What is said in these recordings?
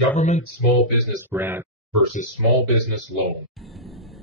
Government small business grant versus small business loan.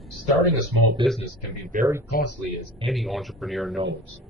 Starting a small business can be very costly, as any entrepreneur knows.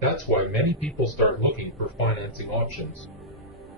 That's why many people start looking for financing options.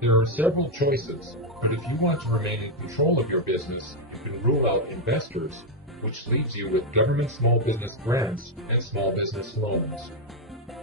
There are several choices, but if you want to remain in control of your business, you can rule out investors, which leaves you with government small business grants and small business loans.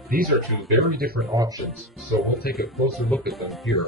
These are two very different options, so we'll take a closer look at them here.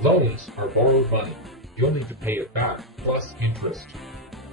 Loans are borrowed money. You'll need to pay it back, plus interest.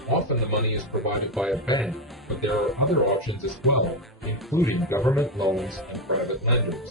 Often the money is provided by a bank, but there are other options as well, including government loans and private lenders.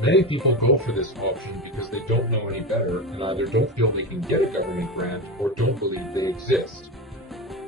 Many people go for this option because they don't know any better and either don't feel they can get a government grant or don't believe they exist.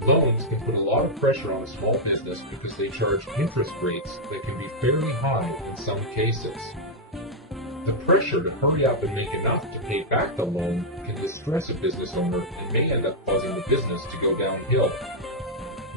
Loans can put a lot of pressure on a small business because they charge interest rates that can be fairly high in some cases. The pressure to hurry up and make enough to pay back the loan can distress a business owner and may end up causing the business to go downhill.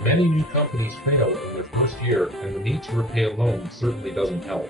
Many new companies fail in their first year, and the need to repay a loan certainly doesn't help.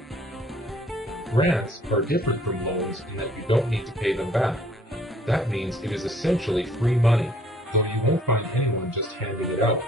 Grants are different from loans in that you don't need to pay them back. That means it is essentially free money, though you won't find anyone just handing it out.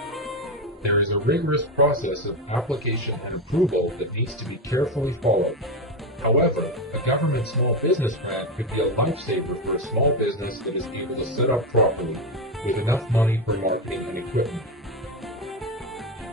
There is a rigorous process of application and approval that needs to be carefully followed. However, a government small business grant could be a lifesaver for a small business that is able to set up properly, with enough money for marketing and equipment.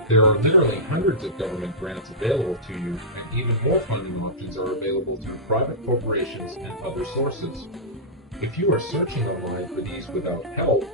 There are literally hundreds of government grants available to you, and even more funding options are available through private corporations and other sources. If you are searching online for these without help,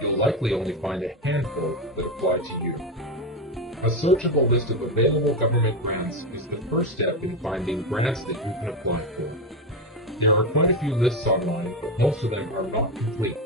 you'll likely only find a handful that apply to you. A searchable list of available government grants is the first step in finding grants that you can apply for. There are quite a few lists online, but most of them are not complete.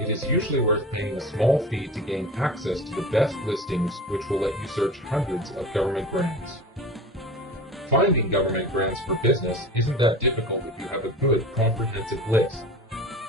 It is usually worth paying a small fee to gain access to the best listings, which will let you search hundreds of government grants. Finding government grants for business isn't that difficult if you have a good, comprehensive list.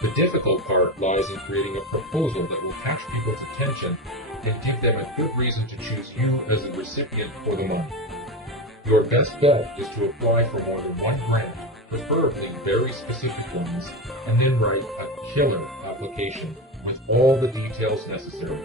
The difficult part lies in creating a proposal that will catch people's attention and give them a good reason to choose you as the recipient for the money. Your best bet is to apply for more than one grant, preferably very specific ones, and then write a killer application with all the details necessary.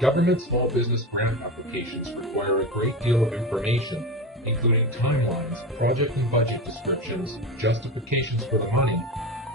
Government small business grant applications require a great deal of information, including timelines, project and budget descriptions, justifications for the money,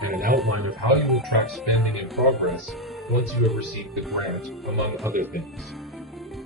and an outline of how you will track spending in progress once you have received the grant, among other things.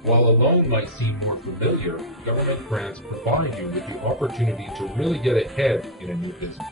While a loan might seem more familiar, government grants provide you with the opportunity to really get ahead in a new business.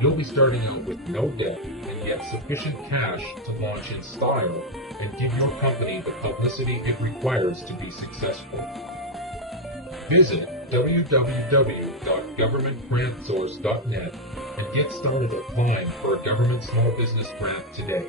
You'll be starting out with no debt and yet sufficient cash to launch in style and give your company the publicity it requires to be successful. Visit www.governmentgrantsource.net and get started applying for a government small business grant today.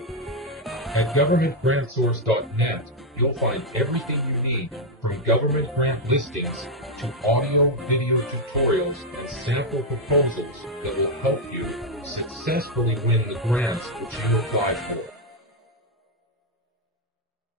At governmentgrantsource.net, you'll find everything you need, from government grant listings to audio, video tutorials and sample proposals that will help you successfully win the grants which you apply for.